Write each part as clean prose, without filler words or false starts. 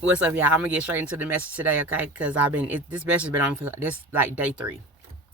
What's up, y'all? I'm gonna get straight into the message today, okay? Because this message been on for this like day 3.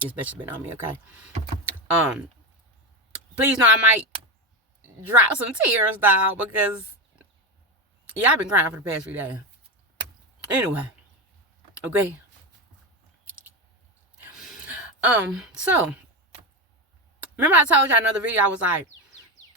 This message been on me, okay? Um, please know I might drop some tears, dog, because y'all been crying for the past few days. Anyway, okay. So remember I told y'all another video. I was like,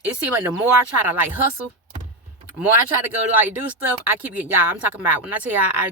it seemed like the more I try to like hustle, the more I try to go like do stuff, I keep getting y'all. I'm talking about when I tell y'all I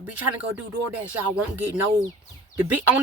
be trying to go do DoorDash. Y'all won't get no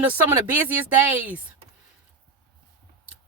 some of the busiest days.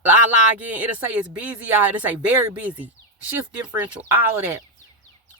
I log in, it'll say it's busy, y'all. It'll say very busy, shift differential, all of that.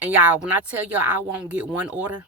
And y'all, when I tell y'all I won't get one order,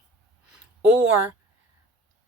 or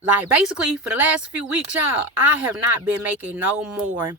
like basically for the last few weeks, y'all, I have not been making no more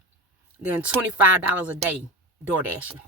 than $25 a day door dashing.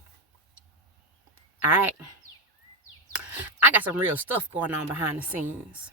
All right, I got some real stuff going on behind the scenes.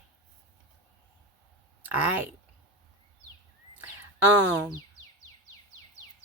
All right,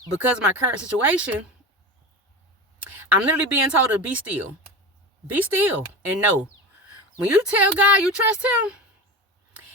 because of my current situation, I'm literally being told to be still, and know. When you tell God you trust Him,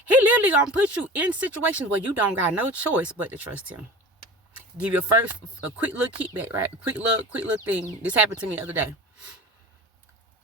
He literally gonna put you in situations where you don't got no choice but to trust Him. Give you a quick little kickback, right? Quick little thing. This happened to me the other day.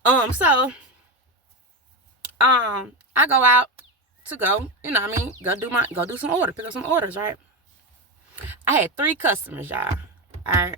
I go out to go, you know what I mean, go do some orders, pick up some orders, right? I had 3 customers, y'all. All right.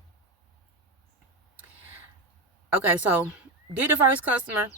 Okay, so did the first customer.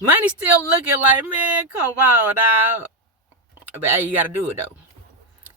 Money still looking like, man, come on, dog. But hey, you gotta do it though.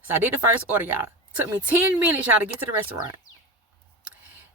So I did the first order, y'all. Took me 10 minutes, y'all, to get to the restaurant.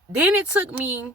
Then it took me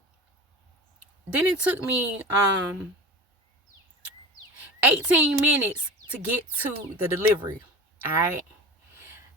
18 minutes to get to the delivery. All right.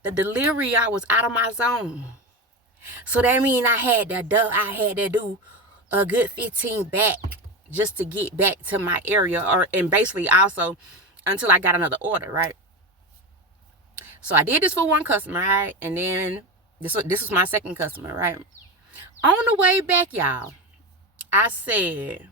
The delivery, I was out of my zone. So that means I had to do a good 15 back just to get back to my area, and basically also until I got another order, right? So I did this for one customer, right? And then this was my second customer, right? On the way back, y'all, I said,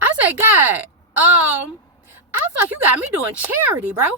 God, I feel like you got me doing charity, bro.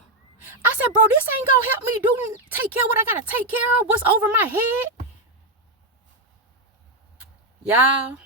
I said, bro, this ain't gonna help me take care of what I gotta take care of, what's over my head. Y'all,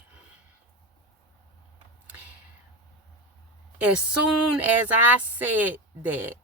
as soon as I said that,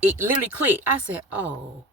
it literally clicked. I said, oh,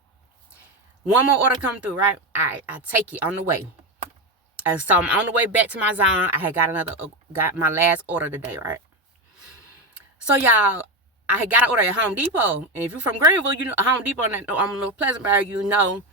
one more order come through, right? All right, I take it on the way. And so I'm on the way back to my zone. I had got my last order today, right? So y'all, I had got an order at Home Depot. And if you're from Greenville, you know Home Depot on Little Pleasantburg, you know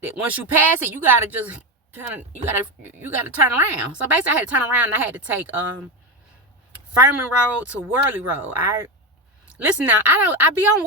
that once you pass it, you gotta just you gotta turn around. So basically I had to turn around and I had to take Furman Road to Worley Road. All right. Listen now, I be on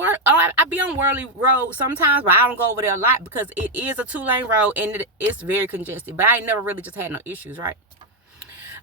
Worley Road sometimes, but I don't go over there a lot because it is a 2-lane road and it's very congested. But I ain't never really just had no issues, right?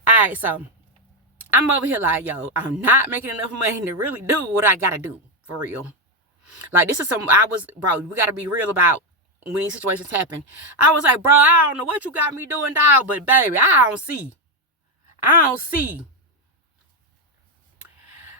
All right, so I'm over here like, yo, I'm not making enough money to really do what I gotta do for real. Like this is bro, we gotta be real about when these situations happen. I was like, bro, I don't know what you got me doing, dog, but baby, I don't see.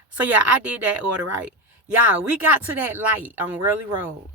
So yeah, I did that order, right? Y'all, we got to that light on Worley Road.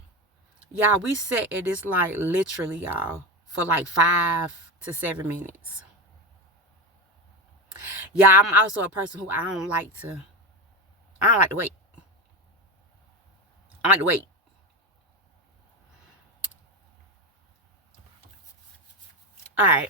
Y'all, we sat at this light literally, y'all, for like 5 to 7 minutes. Yeah, I'm also a person who I don't like to wait. I like to wait. All right.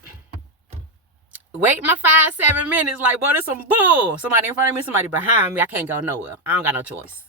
Wait my 5-7 minutes like, boy, there's some bull. Somebody in front of me, somebody behind me. I can't go nowhere. I don't got no choice.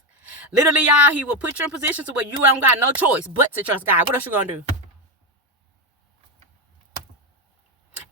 Literally, y'all, He will put you in positions where you don't got no choice but to trust God. What else you gonna do?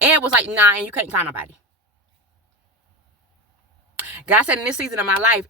And it was like, nah, and you can't call nobody. God said in this season of my life,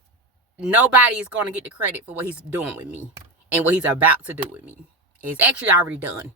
nobody is gonna get the credit for what He's doing with me and what He's about to do with me. It's actually already done.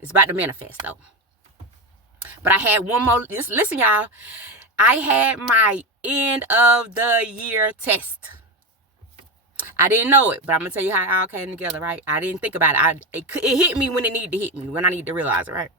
It's about to manifest though. But I had one more. Listen, y'all. I had my end of the year test. I didn't know it, but I'm going to tell you how it all came together, right? I didn't think about it. It hit me when it needed to hit me, when I needed to realize it, right?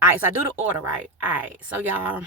All right, so I do the order, right? All right, so y'all,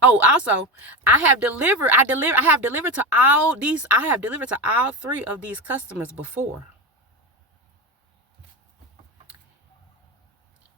Oh, also, I have delivered to all 3 of these customers before.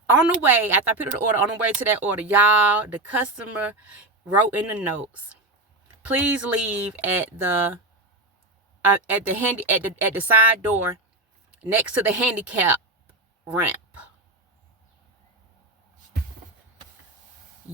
On the way, after I put the order, on the way to that order, y'all, the customer wrote in the notes, please leave at the side door next to the handicap ramp.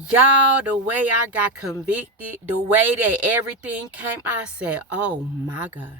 Y'all, the way I got convicted, the way that everything came, I said, oh my God.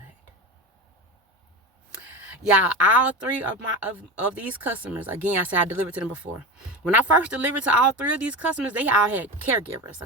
Y'all, all 3 of these customers, again, I said I delivered to them before. When I first delivered to all 3 of these customers, they all had caregivers.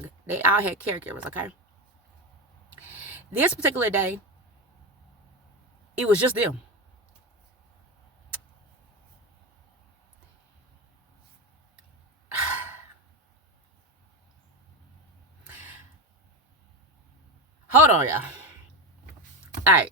Okay? This particular day, it was just them. Hold on, y'all. All right.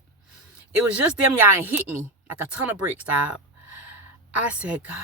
It was just them, y'all, and hit me like a ton of bricks, dog. I said, God.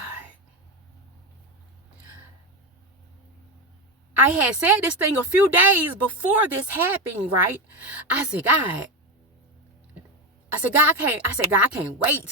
I had said this thing a few days before this happened, right? I said, God, I can't wait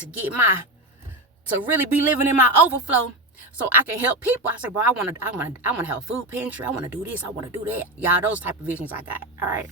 to really be living in my overflow so I can help people. I said, bro, I want to have a food pantry. I want to do this. I want to do that. Y'all, those type of visions I got. All right.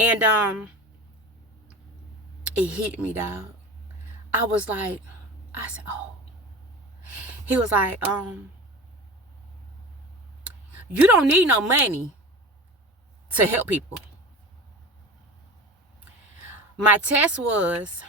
And it hit me, dog. I said, oh. He was like, you don't need no money to help people. My test was,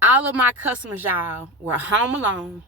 all of my customers, y'all, were home alone.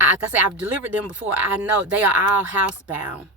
Like I said, I've delivered them before. I know they are all housebound,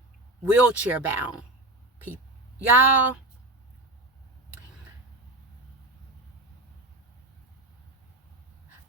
wheelchair bound people. Y'all,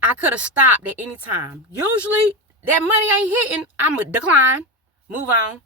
I could have stopped at any time. Usually, that money ain't hitting. I'm going to decline, move on,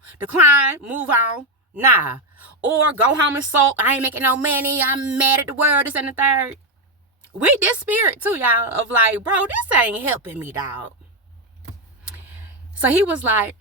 nah. Or go home and sulk. I ain't making no money. I'm mad at the world, this and the third. With this spirit, too, y'all, of like, bro, this ain't helping me, dog. So he was like,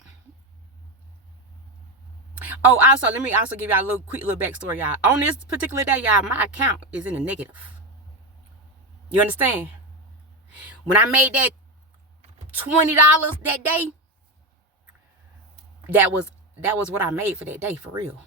oh, also, let me also give y'all a quick little backstory, y'all. On this particular day, y'all, my account is in the negative. You understand? When I made that $20 that day, that was what I made for that day, for real.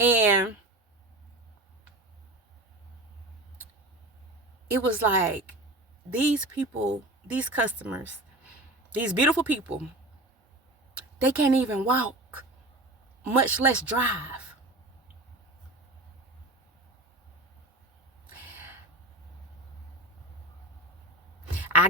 And it was like, these people, these customers, these beautiful people, they can't even walk, much less drive. I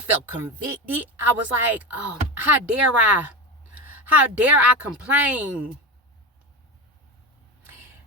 felt convicted. I was like, oh, how dare I complain?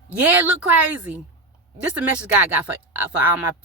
Yeah, it looked crazy. This is the message God got for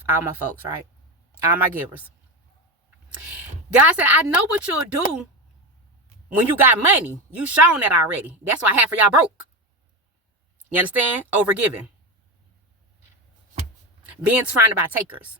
all my folks, right? All my givers. God said, I know what you'll do when you got money. You shown that already. That's why half of y'all broke. You understand? Overgiving. Being surrounded by takers.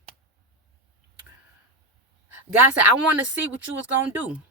God said, I want to see what you was going to do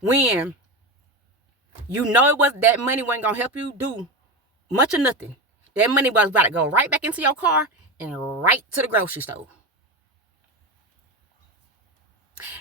when you know that money wasn't going to help you do much or nothing. That money was about to go right back into your car and right to the grocery store.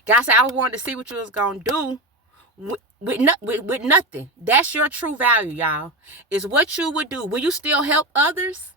God said, I wanted to see what you was going to do with nothing. That's your true value, y'all. Is what you would do. Will you still help others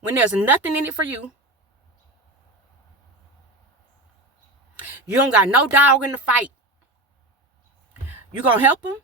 when there's nothing in it for you? You don't got no dog in the fight. You gonna help them?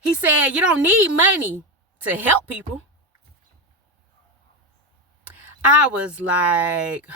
He said, you don't need money to help people. I was like,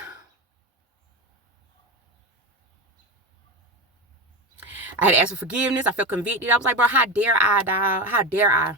I had to ask for forgiveness. I felt convicted. I was like, bro, how dare I, dog? How dare I?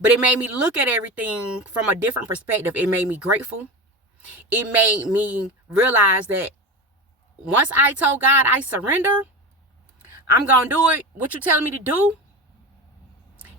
But it made me look at everything from a different perspective. It made me grateful. It made me realize that once I told God I surrender, I'm going to do it. What you telling me to do,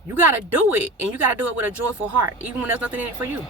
you got to do it. And you got to do it with a joyful heart, even when there's nothing in it for you.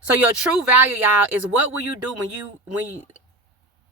So your true value, y'all, is what will you do when you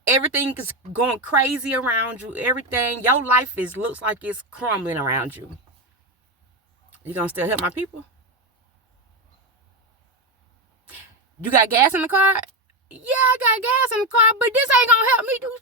Everything is going crazy around you. Everything, your life looks like it's crumbling around you. You gonna still help my people? You got gas in the car? Yeah, I got gas in the car, but this ain't gonna help me do.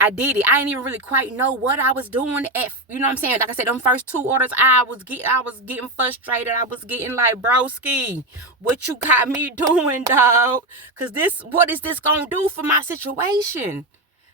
I did it. I didn't even really quite know what I was doing at, you know what I'm saying? Like I said, them first 2 orders, I was getting frustrated. I was getting like, broski, what you got me doing, dog? Cause what is this gonna do for my situation?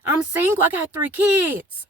I'm single. I got 3 kids.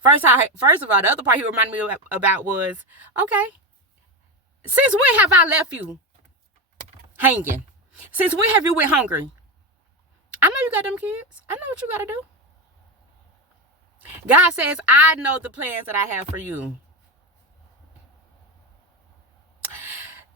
First of all, the other part he reminded me about was, okay, since when have I left you hanging? Since when have you went hungry? I know you got them kids. I know what you got to do. God says, I know the plans that I have for you.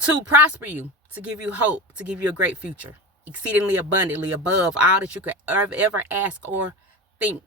To prosper you, to give you hope, to give you a great future. Exceedingly abundantly above all that you could ever ask or think.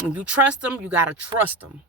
When you trust them, you got to trust them.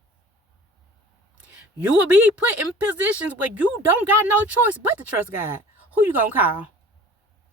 You will be put in positions where you don't got no choice but to trust God. Who you going to call?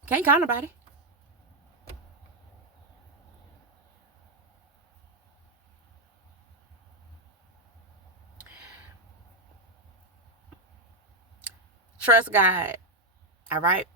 Can't call nobody. Trust God. All right?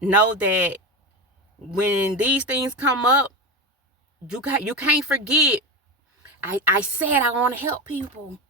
Know that when these things come up, you can't forget. I said I want to help people.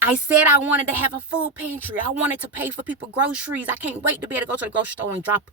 I said I wanted to have a food pantry. I wanted to pay for people groceries. I can't wait to be able to go to the grocery store and drop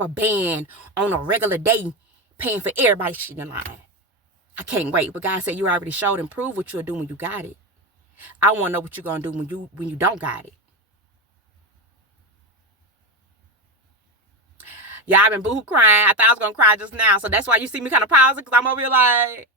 a band on a regular day, paying for everybody's shit in line. I can't wait. But God said you already showed and proved what you'll do when you got it. I want to know what you're gonna do when you don't got it. Yeah, I've been boohoo crying. I thought I was gonna cry just now, so that's why you see me kind of pausing, because I'm over here like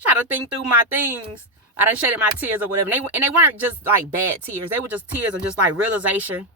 trying to think through my things. I done shedded my tears or whatever. And they weren't just like bad tears. They were just tears of just like realization,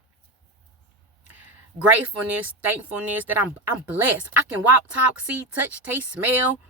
gratefulness, thankfulness that I'm blessed. I can walk, talk, see, touch, taste, smell.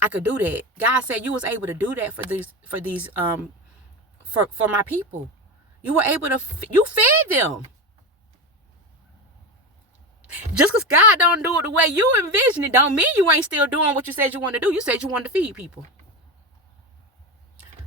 I could do that. God said you was able to do that for my people. You were able to, you fed them. Just because God don't do it the way you envision it, don't mean you ain't still doing what you said you wanted to do. You said you wanted to feed people.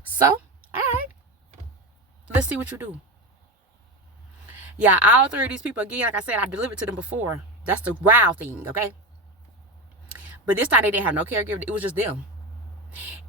So, all right. Let's see what you do. Yeah, all 3 of these people, again, like I said, I delivered to them before. That's the wild thing, okay? But this time they didn't have no caregiver. It was just them.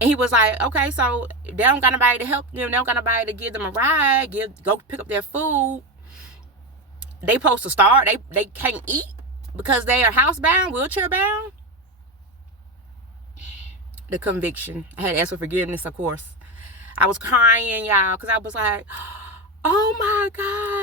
And he was like, okay, so they don't got nobody to help them. They don't got nobody to give them a ride, go pick up their food. They supposed to starve. They can't eat because they are housebound, wheelchair bound. The conviction. I had to ask for forgiveness, of course. I was crying, y'all, because I was like, oh my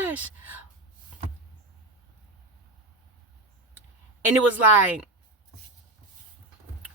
gosh. And it was like,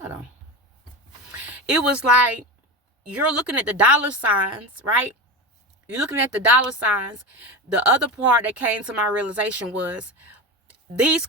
hold on. It was like, you're looking at the dollar signs, right? You're looking at the dollar signs. The other part that came to my realization was these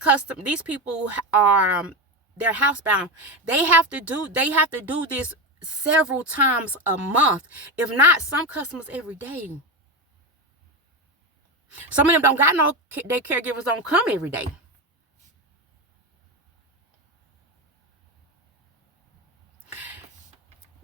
people are, they're housebound. They have to do this several times a month. If not, some customers every day. Some of them don't got no, their caregivers don't come every day.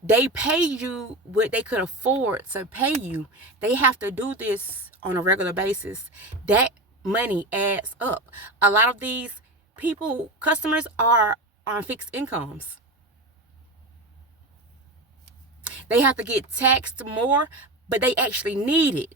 They pay you what they could afford to pay you. They have to do this on a regular basis. That money adds up. A lot of these people, customers, are on fixed incomes. They have to get taxed more, but they actually need it.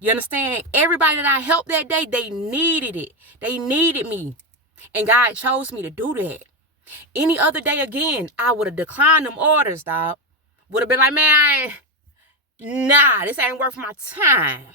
You understand? Everybody that I helped that day, they needed it. They needed me. And God chose me to do that. Any other day again, I would have declined them orders, dog. Would have been like, man, this ain't worth my time.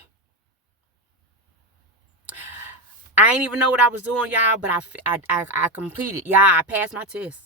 I ain't even know what I was doing, y'all, but I completed. Y'all, I passed my test.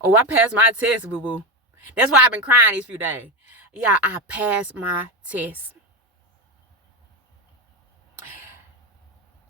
Oh, I passed my test, boo-boo. That's why I've been crying these few days. Yeah, I passed my test.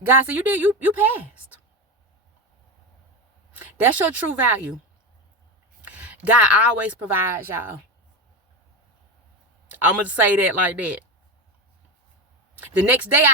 God said, you did, you passed. That's your true value. God always provides, y'all. I'm going to say that like that. The next day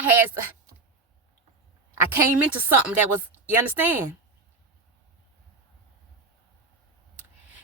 I came into something that was, you understand?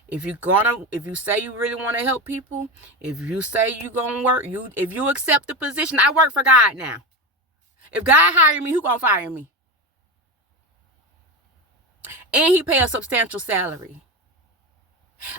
If you say you really want to help people, if you say you gonna work, if you accept the position, I work for God now. If God hired me, who gonna fire me? And he pay a substantial salary.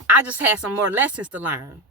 I just had some more lessons to learn.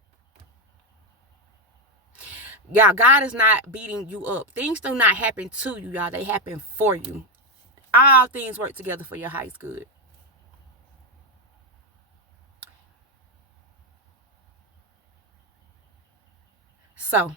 Y'all, God is not beating you up. Things do not happen to you, y'all. They happen for you. All things work together for your highest good. So,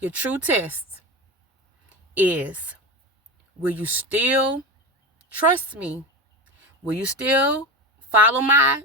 your true test is, will you still trust me? Will you still follow my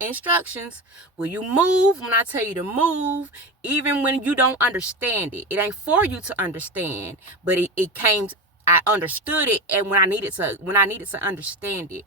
instructions? Will you move when I tell you to move, even when you don't understand it? It ain't for you to understand, but it came, I understood it, and when I needed to understand it.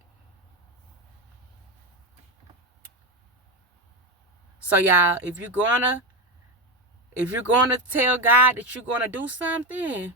So y'all, if you're gonna tell God that you're gonna do something,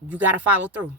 you gotta follow through.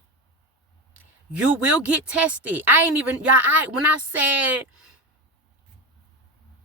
You will get tested. When I said,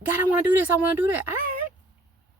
God, I want to do this, I want to do that. All right.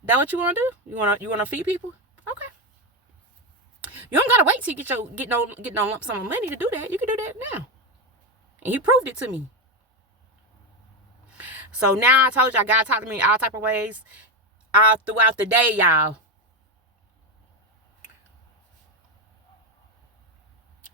That what you want to do? You want to feed people? Okay. You don't gotta wait till you get no lump sum of money to do that. You can do that now. And he proved it to me. So now I told y'all, God talked to me all type of ways all throughout the day, y'all.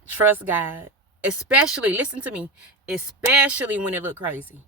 Trust God. Especially, listen to me, especially when it look crazy.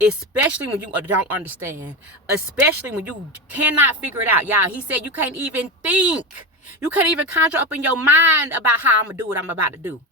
Especially when you don't understand. Especially when you cannot figure it out. Y'all, he said you can't even think. You can't even conjure up in your mind about how I'm going to do what I'm about to do.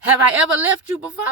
Have I ever left you before?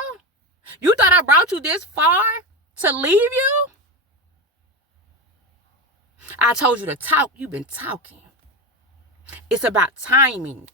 You thought I brought you this far to leave you? I told you to talk. You've been talking. It's about timing.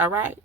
All right?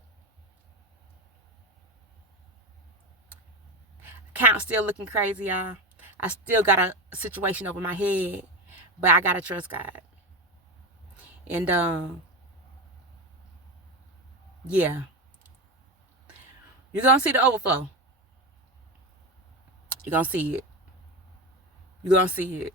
Account still looking crazy, y'all. I still got a situation over my head, but I gotta trust God. And yeah, you're gonna see the overflow. You're gonna see it. You're gonna see it.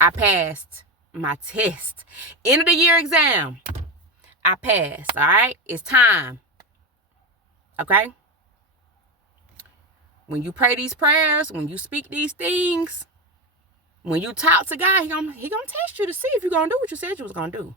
I passed my test. End of the year exam. I passed. All right, it's time. Okay. When you pray these prayers, when you speak these things, when you talk to God, he gonna test you to see if you're gonna do what you said you was gonna do.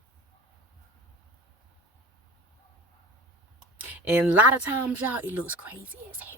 And a lot of times, y'all, it looks crazy as hell.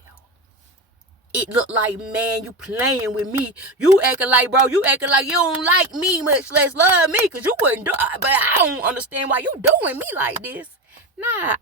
It look like, man, you playing with me. You acting like you don't like me, much less love me, because you wouldn't do it. But I don't understand why you doing me like this. Nah,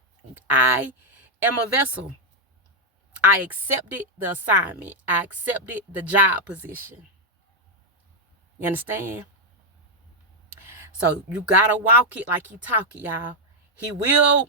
I am a vessel. I accepted the assignment. I accepted the job position. You understand? So you gotta walk it like you talk it, y'all. He will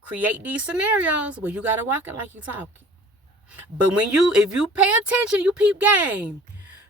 create these scenarios where you gotta walk it like you talk it. But if you pay attention, you peep game,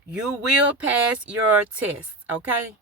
you will pass your test, okay?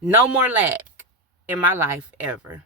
No more lack in my life ever.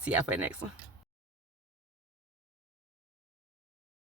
See y'all for the next one.